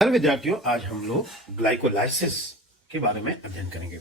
नमस्कार विद्यार्थियों, आज हम लोग ग्लाइकोलाइसिस के बारे में अध्ययन करेंगे।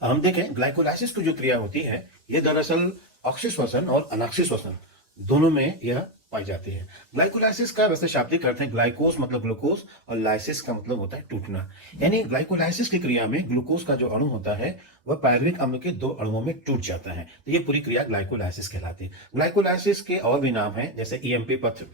हम देखें ग्लाइकोलाइसिस की जो क्रिया होती है ये दरअसल ऑक्सीश्वसन और अनॉक्सीश्वसन दोनों में यह पाई जाती है। ग्लाइकोलाइसिस का वैसे शाब्दिक अर्थ है ग्लाइकोस मतलब ग्लूकोज और लाइसिस का मतलब होता है टूटना। यानी ग्लाइकोलाइसिस की क्रिया में ग्लूकोज का जो अणु होता है वह पायरुविक अम्ल के दो अणुओं में टूट जाता है, तो ये पूरी क्रिया ग्लाइकोलाइसिस कहलाती है। ग्लाइकोलाइसिस के और भी नाम हैं, जैसे ईएमपी पथ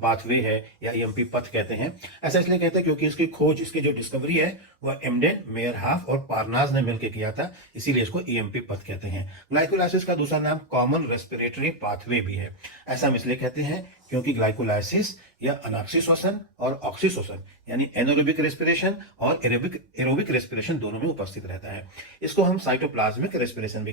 पाथवे है या ईएमपी पथ कहते हैं। ऐसा इसलिए कहते हैं क्योंकि इसकी खोज, इसकी जो डिस्कवरी है वह एम्डेन, मेयरहाफ और पार्नाज ने मिलकर किया था, इसीलिए इसको ईएमपी पथ कहते हैं। ग्लाइकोलाइसिस का दूसरा नाम कॉमन रेस्पिरेटरी पाथवे भी है। ऐसा हम इसलिए कहते हैं क्योंकि ग्लाइकोलाइसिस या अनॉक्सीश्वसन और ऑक्सीश्वसन यानी एनारोबिक रेस्पिरेशन और एरोबिक रेस्पिरेशन दोनों में उपस्थित रहता है। इसको हम साइटोप्लाज्मिक रेस्पिरेशन भी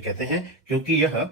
कहते हैं क्योंकि यह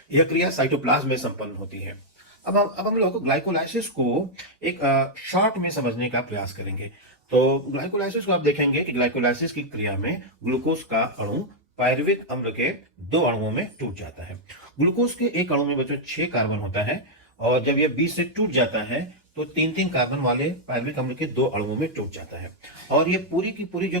क्रिया साइटोप्लाज्म में संपन्न होती है। अब हम लोग ग्लाइकोलाइसिस को एक शॉर्ट में समझने का प्रयास करेंगे। तो ग्लाइकोलाइसिस को आप देखेंगे कि ग्लाइकोलाइसिस की क्रिया में ग्लूकोज का अणु पायरुविक अम्ल के दो अणुओं में टूट जाता है। ग्लूकोज के एक अणु में बच्चों 6 कार्बन होता है और जब यह 20 से टूट जाता है तो 3-3 कार्बन वाले पायरुविक अम्ल के दो अणुओं में टूट जाता है। और ये पूरी की पूरी जो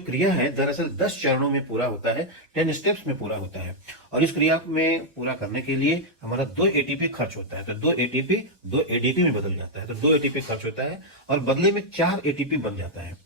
क्रिया है दरअसल 10 चरणों में पूरा होता है, 10 स्टेप्स में पूरा होता है। और इस क्रिया में पूरा करने के लिए हमारा 2 एटीपी खर्च होता है, तो 2 एटीपी 2 एडीपी में बदल जाता है, तो 2 एटीपी खर्च होता है और बदले में 4 एटीपी बन जाता है,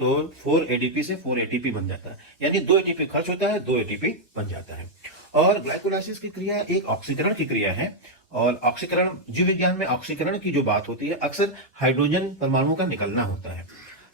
तो 4 एडीपी से 4 एटीपी बन जाता है। यानी 2 एटीपी खर्च होता है, 2 एटीपी बन जाता है। और ग्लाइकोलाइसिस की क्रिया एक ऑक्सीकरण की क्रिया है। और ऑक्सीकरण, जीव विज्ञान में ऑक्सीकरण की जो बात होती है अक्सर हाइड्रोजन परमाणु का निकलना होता है।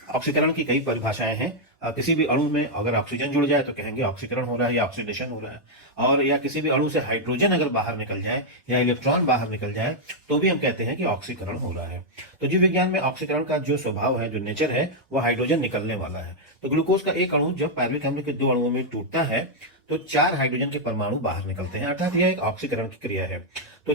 ऑक्सीकरण की कई परिभाषाएं हैं। किसी भी अणु में अगर ऑक्सीजन जुड़ जाए तो कहेंगे ऑक्सीकरण हो रहा है या ऑक्सीडेशन हो रहा है। और या किसी भी अणु से हाइड्रोजन अगर बाहर निकल जाए या इलेक्ट्रॉन बाहर निकल जाए तो भी हम कहते हैं कि ऑक्सीकरण हो रहा है। तो जीव विज्ञान में ऑक्सीकरण का जो स्वभाव है, जो नेचर है, वो हाइड्रोजन निकलने वाला है। तो ग्लूकोज का एक अणु जब पायरुविक अम्ल के 2 अणुओं में टूटता है तो 4 हाइड्रोजन के परमाणु बाहर निकलते हैं, अर्थात यह एक ऑक्सीकरण की क्रिया है। तो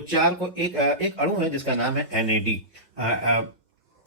4 को एक अणु है जिसका नाम है NAD,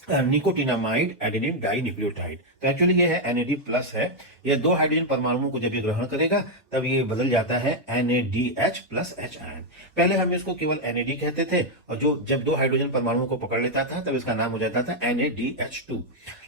nicotinamide adenine dinucleotide. तो एक्चुअली ये है एनएडी प्लस है। ये 2 हाइड्रोजन परमाणुओं को जब ये ग्रहण करेगा तब ये बदल जाता है NADH प्लस H आयन। पहले हम इसको केवल NAD कहते थे और जब 2 हाइड्रोजन परमाणुओं को पकड़ लेता था तब इसका नाम हो जाता था NADH2।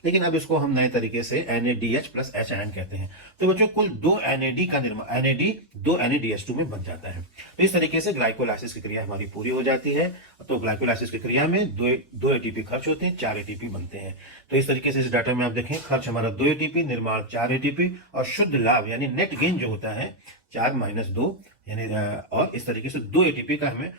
लेकिन अब इसको हम नए तरीके से NADH प्लस H आयन कहते हैं। तो बच्चों कुल 2 NAD का निर्माण, NAD 2 NADH2 में बन जाता है। तो इस तरीके से ग्लाइकोलाइसिस की क्रिया हमारी पूरी हो जाती है। तो ग्लाइकोलाइसिस की क्रिया में 2 एटीपी खर्च होते हैं, 4 एटीपी बनते हैं। तो इस तरीके से इस डाटा में आप देखें, खर्च हमारा 2 एटीपी, निर्माण 4 एटीपी और शुद्ध लाभ यानी नेट गेन जो होता है 4-2 यानी, और इस तरीके से 2 एटीपी का हमें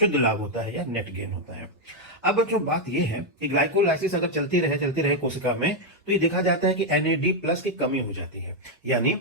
शुद्ध लाभ होता है या नेट गेन होता है। अब जो बात यह है कि ग्लाइकोलाइसिस अगर चलती रहे कोशिका में तो ये देखा जाता है कि NAD प्लस की कमी हो जाती है। यानी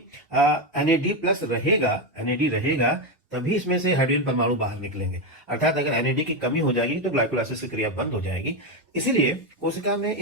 NAD प्लस NAD रहेगा तभी इसमें से हाइड्रोजन परमाणु बाहर निकलेंगे। अर्थात अगर NAD की कमी हो जाएगी तो ग्लाइकोलाइसिस की क्रिया बंद हो जाएगी। इसीलिए कोशिका में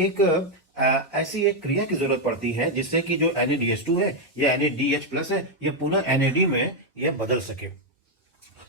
ऐसी एक क्रिया की जरूरत पड़ती है जिससे कि जो NADH2 है या NADH प्लस है ये पुनः NAD में यह बदल सके।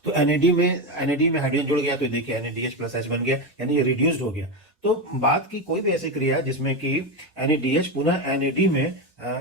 तो NAD में हाइड्रोजन जुड़ गया तो देखिए NADH प्लस H बन गया, यानी ये रिड्यूस्ड हो गया। तो बात की कोई भी ऐसी क्रिया जिसमें कि NADH पुनः NAD में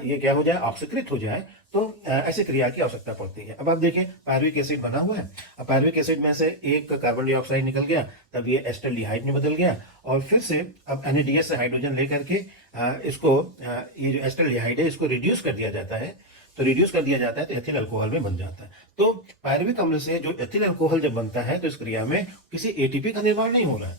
ये क्या हो जाए, ऑक्सीकृत हो जाए, तो ऐसी क्रिया की आवश्यकता पड़ती है। अब आप देखें पायरुविक एसिड बना हुआ है। अब पायरुविक एसिड में से एक कार्बन डाइऑक्साइड निकल गया, तब ये एस्टरलिहाइड में बदल गया और फिर से अब NADH से हाइड्रोजन लेकर के ये जो एस्टरलिहाइड है इसको रिड्यूस कर दिया जाता है। तो रिड्यूस कर दिया जाता है तो एथिल अल्कोहल में बन जाता है। तो पायरुविक अम्ल से जो एथिल अल्कोहल जब बनता है तो इस क्रिया में किसी एटीपी का निर्माण नहीं हो रहा है,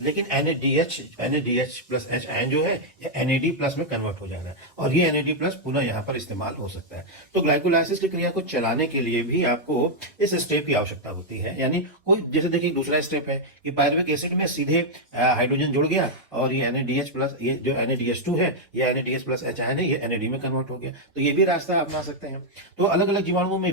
लेकिन NADH प्लस H आयन जो है ये NAD प्लस में कन्वर्ट हो जा रहा है और ये NAD प्लस पुनः यहाँ पर इस्तेमाल हो सकता है। तो ग्लाइकोलाइसिस की क्रिया को चलाने के लिए भी आपको इस स्टेप की आवश्यकता होती है। यानी कोई, जैसे देखिए दूसरा स्टेप है कि पायरुविक एसिड में सीधे हाइड्रोजन जुड़ गया और ये NADH प्लस, ये जो NADH2 है ये NADH प्लस H आयन है ये NAD में कन्वर्ट हो गया। तो ये भी रास्ता अपना सकते हैं। तो अलग अलग जीवाणुओं में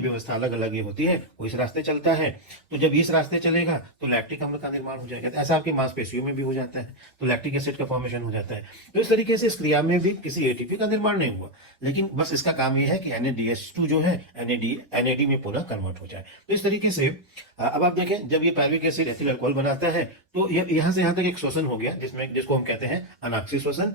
व्यवस्था अलग अलग होती है, कोई इस रास्ते चलता है तो जब इस रास्ते चलेगा तो लैक्टिक अम्ल का निर्माण हो जाएगा। तो ऐसा आपकी मांसपेशियों में भी हो जाता है, तो लैक्टिक एसिड का फॉर्मेशन हो जाता है। तो इस तरीके से इस क्रिया में भी किसी एटीपी का निर्माण नहीं हुआ, लेकिन बस इसका काम यह है कि NADH2 जो है NAD में पुनः कन्वर्ट हो जाए। तो इस तरीके से अब आप देखें जब ये पायरुविक एसिड एथिल अल्कोहल बनाता है तो ये यहां से यहां तक एक श्वसन हो गया जिसको हम कहते हैं अनाक्सी श्वसन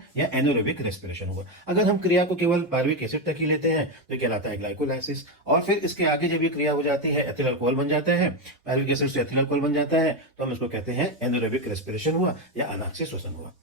या एनारोबिक रेस्पिरेशन हुआ। अगर हम क्रिया को केवल पायरुविक एसिड तक ही लेते हैं तो कहलाता है ग्लाइकोलाइसिस। और फिर इसके आगे जब ये क्रिया हो जाती है एथिल अल्कोहल बन जाता है, पायरुविक एसिड से एथिल अल्कोहल बन जाता है, तो हम इसको कहते हैं एनारोबिक रेस्पिरेशन हुआ या अनाक्सी श्वसन हुआ।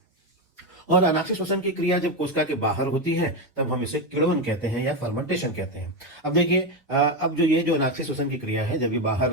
और अनाक्षी श्वसन की क्रिया जब कोशिका के बाहर होती है तब हम इसे किण्वन कहते हैं या फर्मेंटेशन कहते हैं। अब देखिए अब जो ये जो अनाक्षी श्वसन की क्रिया है, जब ये बाहर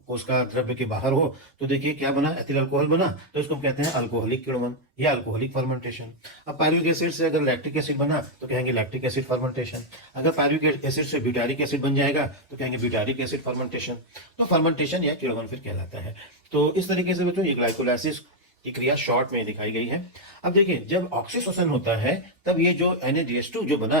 कोशिका द्रव्य के बाहर हो तो देखिए क्या बना, एथिल अल्कोहल बना, तो इसको हम कहते हैं अल्कोहलिक किण्वन या अल्कोहलिक फर्मेंटेशन। अब पायरुविक एसिड से अगर लैक्टिक एसिड बना तो कहेंगे लैक्टिक एसिड फर्मेंटेशन। अगर पायरुविक एसिड से ब्यूटारिक एसिड बन जाएगा तो कहेंगे ब्यूटारिक एसिड फर्मेंटेशन। तो फर्मेंटेशन या किण्वन फिर कहलाता है। तो इस तरीके से बच्चों ये ग्लाइकोलाइसिस की क्रिया शॉर्ट में दिखाई गई है। अब देखिए जब ऑक्सीश्वसन होता है तब ये जो NADH2 जो बना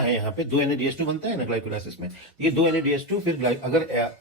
है यहाँ पे, 2 NADH2 बनता है ना ग्लाइकोलाइसिस में, ये 2 NADH2 फिर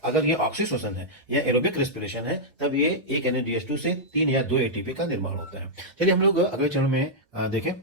अगर ये ऑक्सीश्वसन है या एरोबिक रेस्पिरेशन है तब ये एक NADH2 से 3 या 2 ATP का निर्माण होता है। चलिए हम लोग अगले चरण में देखें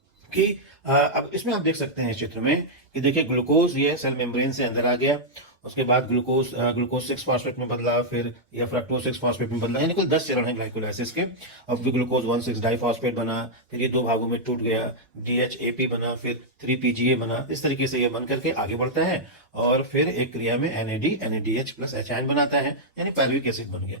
कि अब इसमें आप देख सकते हैं इस चित्र में कि देखिए ग्लूकोज ये सेल मेम्ब्रेन से अंदर आ गया, उसके बाद ग्लूकोज 6 फॉस्फेट में बदला, फिर या फ्रक्टोज 6 फॉस्फेट में बदला, यानी कुल 10 चरण है ग्लाइकोलाइसिस के। अब ग्लूकोज 1,6 डाइफॉस्फेट बना, फिर ये 2 भागों में टूट गया, DHAP बना, फिर 3PGA बना। इस तरीके से ये बन करके आगे बढ़ता है और फिर एक क्रिया में NADH प्लस H बनाता है, यानी पायरुविक एसिड बन गया।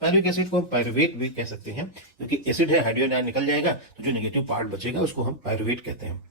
पायरुविक एसिड को हम पायरुवेट भी कह सकते हैं, क्योंकि एसिड है, हाइड्रोजन आयन निकल जाएगा तो जो नेगेटिव पार्ट बचेगा उसको हम पायरुवेट कहते हैं।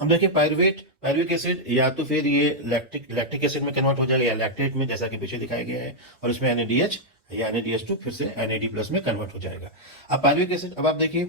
हम देखिए पायरुविक एसिड या तो फिर ये लैक्टिक एसिड में कन्वर्ट हो जाएगा या लैक्टेट में, जैसा कि पीछे दिखाया गया है, और इसमें NADH या NADH2 फिर से NAD प्लस में कन्वर्ट हो जाएगा। अब पायरुविक एसिड, अब आप देखिए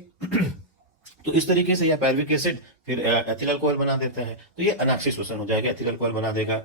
तो इस तरीके से यह पायरुविक एसिड फिर एथिल अल्कोहल बना देता है, तो ये अनाक्षी श्वसन हो जाएगा, एथिल अल्कोहल बना देगा।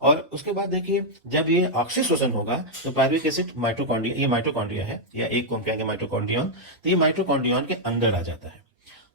और उसके बाद देखिए जब ये ऑक्सी श्वसन होगा तो पायरुविक एसिड माइटोकॉन्ड्रिया है, या एक को हम कहेंगे माइटोकॉन्ड्रियन, तो ये माइटोकॉन्ड्रियन के अंदर आ जाता है।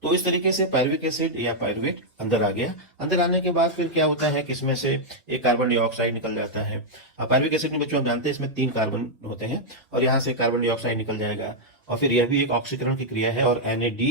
तो इस तरीके से पायरुविक एसिड या पायरुवेट अंदर आ गया। अंदर आने के बाद फिर क्या होता है कि इसमें से एक कार्बन डाइऑक्साइड निकल जाता है। पायरुविक एसिड में बच्चों हम जानते हैं इसमें 3 कार्बन होते हैं और यहाँ से कार्बन डाइऑक्साइड निकल जाएगा और फिर यह भी एक ऑक्सीकरण की क्रिया है और NAD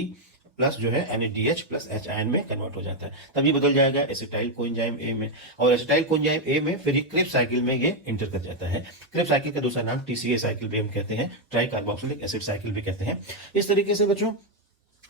प्लस जो है NADH प्लस H आयन में कन्वर्ट हो जाता है। तभी बदल जाएगा एसिटाइल कोएंजाइम A में, और एसिटाइल कोएंजाइम A में फिर क्रेब्स साइकिल में ये इंटर कर जाता है। क्रेब्स साइकिल का दूसरा नाम TCA साइकिल भी हम कहते हैं, ट्राई कार्बोक्सिलिक एसिड साइकिल भी कहते हैं। इस तरीके से बच्चों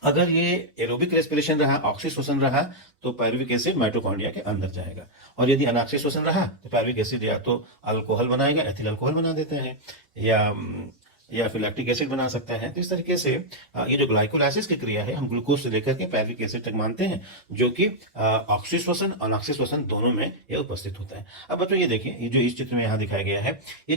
अगर ये एरोबिक रेस्पिरेशन रहा, ऑक्सी श्वसन रहा, तो पायरुविक एसिड माइटोकॉन्ड्रिया के अंदर जाएगा, और यदि अनाक्षी श्वसन रहा तो पायरुविक एसिड या तो अल्कोहल बनाएगा, एथिल अल्कोहल बना देते हैं, या फिर लैक्टिक एसिड बना सकता है। तो इस तरीके से ये जो ग्लाइकोलाइसिस की क्रिया है हम ग्लूकोज से लेकर के पायरुविक एसिड तक मानते हैं, जो कि ऑक्सी श्वसन और अनाक्षी श्वसन दोनों में ये उपस्थित होता है। अब बच्चों ये देखिए, ये जो इस चित्र में यहाँ दिखाया गया है, ये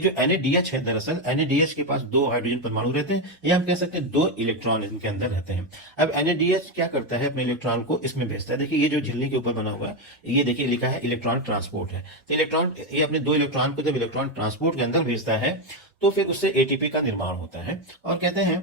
जो NADH है, दरअसल NADH के पास 2 हाइड्रोजन परमाणु रहते हैं, या हम कह सकते हैं 2 इलेक्ट्रॉन इनके अंदर रहते हैं। अब NADH क्या करता है, अपने इलेक्ट्रॉन को इसमें भेजता है। देखिए ये जो झिल्ली के ऊपर बना हुआ है, ये देखिए लिखा है इलेक्ट्रॉन ट्रांसपोर्ट है। तो इलेक्ट्रॉन, ये अपने 2 इलेक्ट्रॉन को जब इलेक्ट्रॉन ट्रांसपोर्ट के अंदर भेजता है तो फिर उससे ATP का निर्माण होता है, और कहते हैं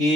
कि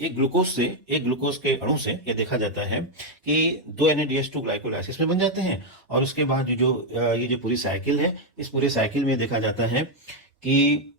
एक ग्लूकोज के अणु से यह देखा जाता है कि 2 NADH2 ग्लाइकोलाइसिस में बन जाते हैं, और उसके बाद ये जो पूरी साइकिल है, इस पूरे साइकिल में देखा जाता है कि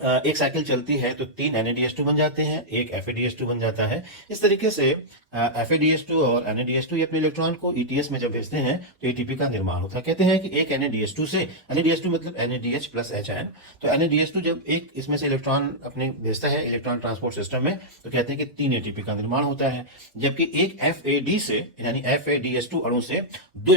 एक साइकिल चलती है तो 3 NADH2 बन जाते हैं, एक FADH2 बन जाता है। इस तरीके से FADH2 और NADH2 ये अपने इलेक्ट्रॉन को ETS में जब भेजते हैं तो ATP का निर्माण होता है। कहते हैं कि एक NADH2 से, NADH2 मतलब NADH प्लस H आयन, तो NADH2 जब एक इसमें से इलेक्ट्रॉन अपने भेजता है इलेक्ट्रॉन ट्रांसपोर्ट सिस्टम में तो कहते हैं कि 3 ATP का निर्माण होता है, जबकि एक FAD से यानी FADH2 अणु से 2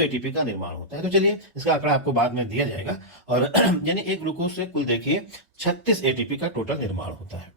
ATP का निर्माण होता है। तो चलिए इसका आंकड़ा आपको बाद में दिया जाएगा, और यानी एक ग्लूकोज से कुल देखिए 36 ATP का टोटल निर्माण होता है।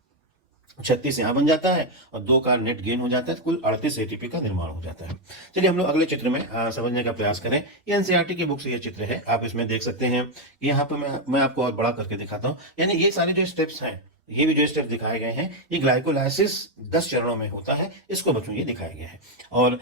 36 यहाँ बन जाता है और 2 का नेट गेन हो जाता है, कुल 38 ATP का निर्माण हो जाता है। चलिए हम लोग अगले चित्र में समझने का प्रयास करें। ये NCERT की बुक से ये चित्र है, आप इसमें देख सकते हैं। यहाँ पे मैं आपको और बड़ा करके दिखाता हूँ। यानी ये सारे जो स्टेप्स हैं, ये भी जो स्टेप दिखाए गए हैं, ये ग्लाइकोलाइसिस 10 चरणों में होता है, इसको बच्चों ये दिखाया गया है। और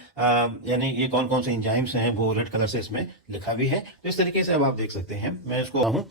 यानी ये कौन कौन से एंजाइम्स हैं वो रेड कलर से इसमें लिखा भी है। तो इस तरीके से अब आप देख सकते हैं, मैं इसको हूँ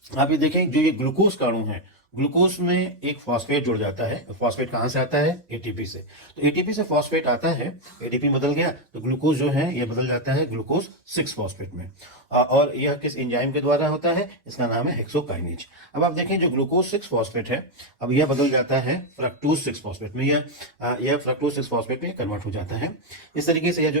आप ये देखें, जो ये ग्लूकोज का अणु है, ग्लूकोज में एक फॉस्फेट जुड़ जाता है। फॉस्फेट कहां से आता है? ATP से। तो ATP से फॉस्फेट आता है, ATP बदल गया तो ग्लूकोज जो है ये बदल जाता है ग्लूकोज 6 फॉस्फेट में। और यह किस एंजाइम के द्वारा होता है? इसका नाम है हेक्सोकाइनेज। अब आप देखें, जो ग्लूकोज 6 फॉस्फेट है अब यह बदल जाता है फ्रक्टोज 6 फॉस्फेट में, यह फ्रक्टोज 6 फॉस्फेट में कन्वर्ट हो जाता है। इस तरीके से यह जो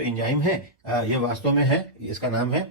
एंजाइम है यह वास्तव में है, इसका नाम है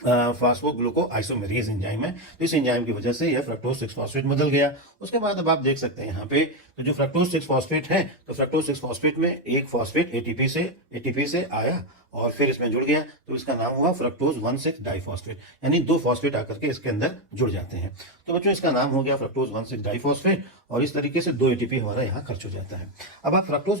फास्फोग्लूको आइसोमेरेज एंजाइम है। तो इस एंजाइम की वजह से यह फ्रक्टोज 6 फॉस्फेट बदल गया। उसके बाद अब आप देख सकते हैं यहाँ पे, तो जो फ्रक्टोज 6 फॉस्फेट है, तो फ्रक्टोज 6 फॉस्फेट में एक फॉस्फेट ATP से आया और फिर इसमें जुड़ गया तो इसका नाम हुआ फ्रक्टोज 1,6 डाइफॉस्फेट, यानी 2 फॉस्फेट आकर के इसके अंदर जुड़ जाते हैं। तो बच्चों इसका नाम हो गया फ्रक्टोज 1,6 डाइफॉस्फेट और इस तरीके से 2 एटीपी हमारा यहाँ खर्च हो जाता है। अब आप फ्रक्टोज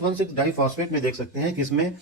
1,6 डाइफॉस्फेट में देख सकते हैं कि इसमें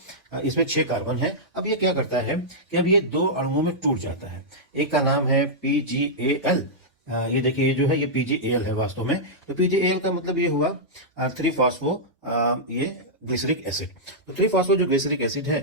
6 कार्बन है। अब ये क्या करता है कि अब ये 2 अणुओं में टूट जाता है। एक का नाम है PgAl, ये देखिए ये जो है ये PgAl है वास्तव में। तो PgAl का मतलब ये हुआ 3 फॉस्फो ये ग्लिसरिक एसिड। तो 3 फॉस्फो जो ग्लिसरिक एसिड है,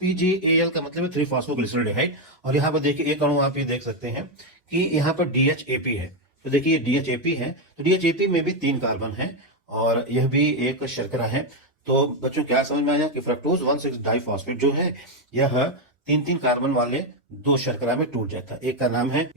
PgAl का मतलब है 3 फॉस्फो ग्लिसरॉल्डिहाइड। और यहाँ पर देखिए एक अणु आप ये देख सकते हैं कि यहाँ पर DHAP है। तो देखिए ये DHAP है, तो DHAP में भी 3 कार्बन है और यह भी एक शर्करा है। तो बच्चों क्या समझ में आया कि फ्रक्टोज 1,6 डाइफॉस्फेट जो है यह 3 कार्बन वाले 2 शर्करा में टूट जाता है। एक का नाम है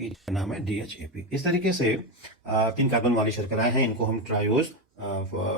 DHAP। इस तरीके से 3 कार्बन वाली शर्कराएं हैं, इनको हम ट्रायोज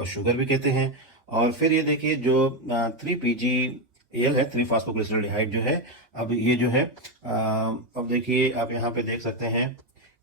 शुगर भी कहते हैं। और फिर ये देखिए जो 3PgAl है, 3 फॉस्फोग्लिसरॉल्डिहाइड जो है, अब ये जो है अब देखिए आप यहाँ पे देख सकते हैं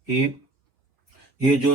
कि ये जो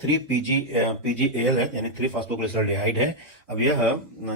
3PgAl है यानी 3 फॉस्फोग्लिसरॉल्डिहाइड है, अब यह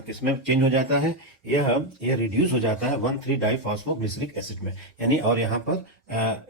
किसमें चेंज हो जाता है, यह रिड्यूस हो जाता है 1,3 डाइफॉस्फोग्लिसरिक एसिड में, यानी और यहाँ पर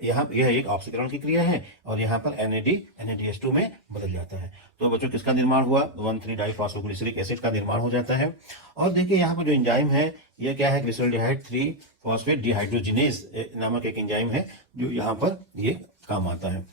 यह एक ऑक्सीकरण की क्रिया है और यहाँ पर NADH2 में बदल जाता है। तो बच्चों किसका निर्माण हुआ, 1,3 डाइफॉस्फोग्लिसरिक एसिड का निर्माण हो जाता है। और देखिए यहाँ पर जो एंजाइम है यह क्या है, ग्लिसरॉल्डिहाइड 3 फॉस्फेट डिहाइड्रोजिनेज नामक एक एंजाइम है जो यहाँ पर ये काम आता है।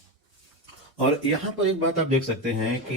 और यहाँ पर एक बात आप देख सकते हैं कि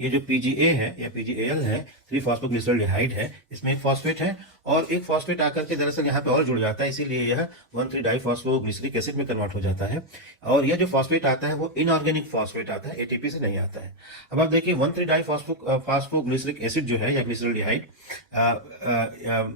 ये जो PGA है या PGAl है, 3 फॉस्फोग्लिसरॉल्डिहाइड है, इसमें एक फॉस्फेट है और एक फॉस्फेट आकर के दरअसल यहाँ पे और जुड़ जाता है, इसीलिए यह 1,3 डाइफॉस्फोग्लिसरिक एसिड में कन्वर्ट हो जाता है। और यह जो फॉस्फेट आता है वो इनऑर्गेनिक फॉस्फेट आता है, ATP से नहीं आता है। अब आप देखिए 1,3 डाइफॉस्फोग्लिसरिक एसिड जो है या ग्लिसरॉल्डिहाइड,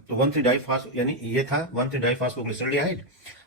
तो 1,3 डाइफॉस्फो यानी ये था 1,3 डाइफॉस्फोग्लिसरॉल्डिहाइड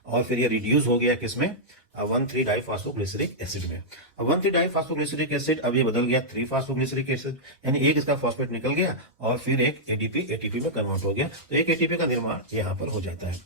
और फिर ये रिड्यूस हो गया किसमें, 1,3 डाइफॉस्फोग्लिसरिक एसिड में। अब 1,3 डाइफॉस्फोग्लिसरिक एसिड अब ये बदल गया 3 फॉस्फोग्लिसरिक एसिड, यानी एक इसका फॉस्फेट निकल गया और फिर एक ATP में कन्वर्ट हो गया। तो एक ATP का निर्माण यहाँ पर हो जाता है,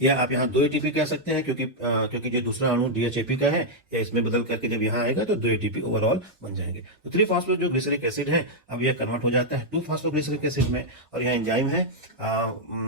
या आप यहाँ 2 ATP कह सकते हैं क्योंकि जो दूसरा अणु DHAP का है या इसमें बदल करके जब यहाँ आएगा तो 2 ATP ओवरऑल बन जाएंगे। तो 3 फॉस्फो जो ग्लिसरिक एसिड है अब यह कन्वर्ट हो जाता है 2 फॉस्फोग्लिसरिक एसिड में और यहाँ एंजाइम है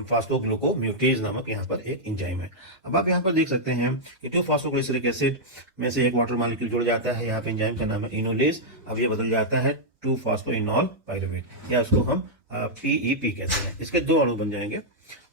फॉस्फोग्लूकोम्यूटेज नामक यहाँ पर एक एंजाइम है। अब आप यहाँ पर देख सकते हैं कि 2 फॉस्फोग्लिसरिक एसिड में से एक वाटर मॉलिक्यूल जुड़ जाता है, यहाँ पे एंजाइम का नाम है इनोलेज। अब ये बदल जाता है 2 फॉस्फोइनॉल पायरुवेट या उसको हम PEP कहते हैं, इसके 2 अणु बन जाएंगे।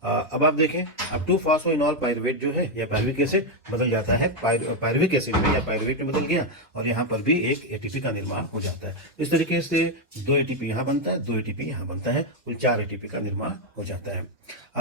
अब आप देखें अब 2 फॉस्फोइनॉल पायरुवेट जो है या पायरुविक एसिड बदल जाता है पायरुविक एसिड में या पायरुवेट में बदल गया और यहाँ पर भी एक ATP का निर्माण हो जाता है। इस तरीके से 2 ATP यहाँ बनता है, 2 ATP यहाँ बनता है, कुल 4 ATP का निर्माण हो जाता है।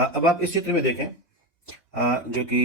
अब आप इस चित्र में देखें जो कि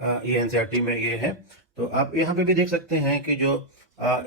ये NCERT में ये है, तो आप यहाँ पे भी देख सकते हैं कि जो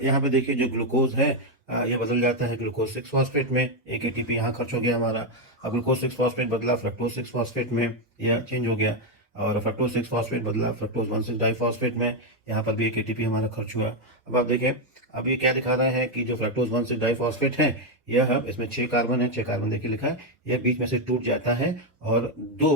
यहाँ पे देखिए जो ग्लूकोज है ये बदल जाता है ग्लूकोज 6 फॉस्फेट में, एक ATP यहाँ खर्च हो गया हमारा। अब ग्लूकोज 6 फॉस्फेट बदला फ्रक्टोज 6 फॉस्फेट में, यह चेंज हो गया और फ्रक्टोज 6 फॉस्फेट बदला फ्रक्टोज 1,6 डाइफॉस्फेट में, यहाँ पर भी एक ATP हमारा खर्च हुआ। अब आप देखें अब ये क्या दिखा रहा है कि जो फ्रक्टोज 1,6 डाइफॉस्फेट है यह इसमें 6 कार्बन है, 6 कार्बन देखिए लिखा है, यह बीच में से टूट जाता है और 2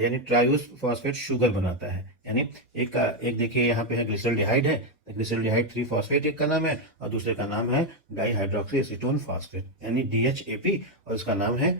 यानी ट्रायोज फॉस्फेट शुगर बनाता है। यानी एक देखिए यहाँ पे है ग्लिसरॉल्डिहाइड है, ग्लिसरॉल्डिहाइड 3 फॉस्फेट एक का नाम है और दूसरे का नाम है डाइहाइड्रोक्सी एसीटोन फॉस्फेट यानी DHAP और इसका नाम है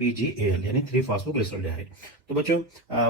PGAl यानी 3 फॉस्फोग्लिसरॉल्डिहाइड। तो बच्चों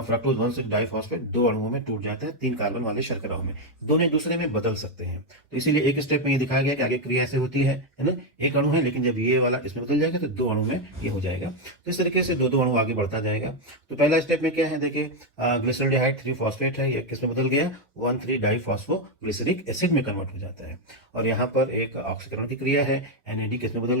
फ्रक्टोज 1,6 डाइफॉस्फेट 2 अणुओं में टूट जाता है 3 कार्बन वाले शर्कराओं में, दोनों एक दूसरे में बदल सकते हैं। तो इसीलिए एक स्टेप में ये दिखाया गया कि आगे क्रिया ऐसे होती है ना, एक अणु है लेकिन जब ये वाला इसमें बदल जाएगा तो 2 अणु में ये हो जाएगा। तो इस तरीके से 2 अणु आगे बढ़ता जाएगा। तो पहला स्टेप में क्या है देखिए ग्लिसरॉल्डिहाइड 3 फॉस्फेट है, ये किसमें बदल गया 1,3 डाइफॉस्फोग्लिसरिक एसिड में कन्वर्ट हो जाता है और यहाँ पर एक ऑक्सीकरण की क्रिया है, NAD किसमें बदल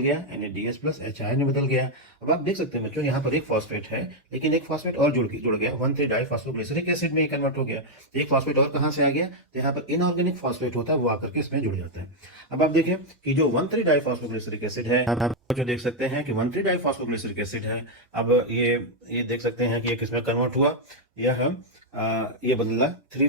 गया NADH+H में बदल गया। अब आप देख सकते हैं बच्चों यहाँ पर एक फॉस्फेट है लेकिन एक फॉस्फेट और जुड़ गया 1,3 डाइफॉस्फोग्लिसरिक एसिड में कन्वर्ट हो गया। तो एक फॉस्फेट और कहाँ से आ गया, तो यहाँ पर इनऑर्गेनिक फॉस्फेट होता है वो आकर के इसमें जुड़ जाता है। अब आप देखें कि जो 1,3 डाइफॉस्फोग्लिसरिक एसिड है, आप जो देख सकते हैं कि 1,3 डाइफॉस्फोग्लिसरिक एसिड है, अब ये देख सकते हैं कि ये किसमें कन्वर्ट हुआ, ये बदला 3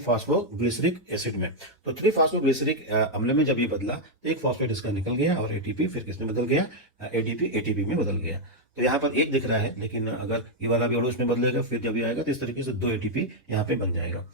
फॉस्फोग्लिसरिक एसिड में। तो 3 फॉस्फोग्लिसरिक अम्ल में जब ये बदला तो एक फॉस्फेट इसका निकल गया और ATP फिर किसमें बदल गया ATP में बदल गया। तो यहाँ पर एक दिख रहा है लेकिन अगर ये वाला भी अणु इसमें बदलेगा फिर जब ये आएगा तो इस तरीके से 2 ATP यहाँ पे बन जाएगा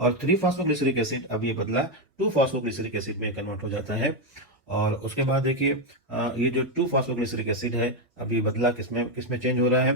और 3 फॉस्फोग्लिसरिक एसिड अब ये बदला 2 फॉस्फोग्लिसरिक एसिड में कन्वर्ट हो जाता है और उसके बाद देखिए ये जो 2 फॉस्फोग्लिसरिक एसिड है अभी बदला किसमें किसमें चेंज हो रहा है,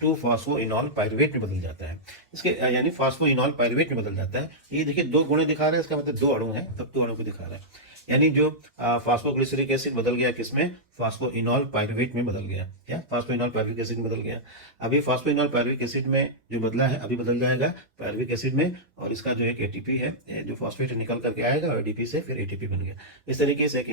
2 फॉस्फोइनॉल पायरुवेट में बदल जाता है। इसके यानी फॉस्फोइनॉल पायरुवेट में बदल जाता है। ये देखिए 2 गुणे दिखा रहा है, इसका मतलब 2 अणु है, तब 2 अणु को दिखा रहा है। यानी जो फॉस्फोग्लिसरिक एसिड बदल गया किसमें, फॉस्फोइनॉल पायरुवेट में बदल गया, या फॉस्फोइनॉल पायरुविक एसिड में बदल गया। अभी फॉस्फोइनॉल पायरुविक एसिड में जो बदला है अभी बदल जाएगा पायरुविक एसिड में, और इसका जो एक एटीपी है ये जो फॉस्फेट निकल करके आएगा और एडीपी से फिर एटीपी बन गया। इस तरीके से कि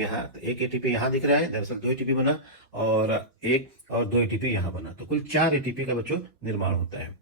यहाँ एक एटीपी यहाँ दिख रहा है, दरअसल 2 एटीपी बना, और 2 एटीपी यहाँ बना, तो कुल 4 एटीपी का बच्चों निर्माण होता है।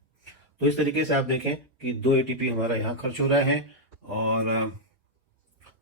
तो इस तरीके से आप देखें कि 2 एटीपी हमारा यहाँ खर्च हो रहा है,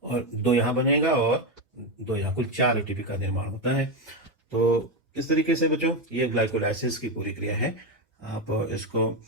और 2 यहाँ बनेगा, और 2 यहाँ, कुल 4 एटीपी का निर्माण होता है। तो इस तरीके से बच्चों ये ग्लाइकोलाइसिस की पूरी क्रिया है, आप इसको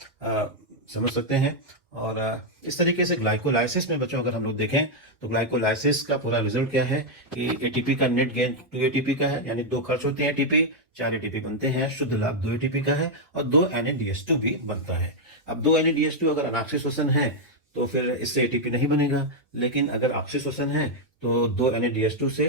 समझ सकते हैं। और इस तरीके से ग्लाइकोलाइसिस में बच्चों अगर हम लोग देखें तो ग्लाइकोलाइसिस का पूरा रिजल्ट क्या है कि एटीपी का नेट गेन 2 एटीपी का है, यानी 2 खर्च होते हैं एटीपी, 4 एटीपी बनते हैं, शुद्ध लाभ 2 एटीपी का है, और 2 NADH2 भी बनता है। अब 2 NADH2 अगर अनाक्षी श्वसन है तो फिर इससे एटीपी नहीं बनेगा, लेकिन अगर ऑक्सी श्वसन है तो 2 NADH2 से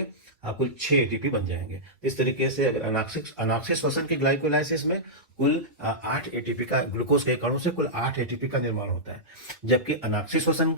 कुल 6 एटीपी बन जाएंगे। इस तरीके से अगर अनाक्षी श्वसन के ग्लाइकोलाइसिस में कुल 8 एटीपी का, ग्लूकोज के अणु से कुल 8 एटीपी का निर्माण होता है, जबकि अनाक्षी श्वसन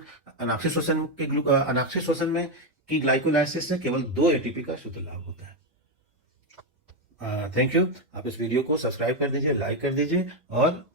में की ग्लाइकोलाइसिस से केवल 2 एटीपी का शुद्ध लाभ होता है। Thank you. आप इस वीडियो को सब्सक्राइब कर दीजिए, लाइक कर दीजिए, और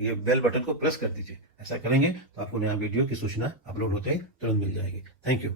ये बेल बटन को प्रेस कर दीजिए। ऐसा करेंगे तो आपको नया वीडियो की सूचना अपलोड होते ही तुरंत मिल जाएगी। Thank you.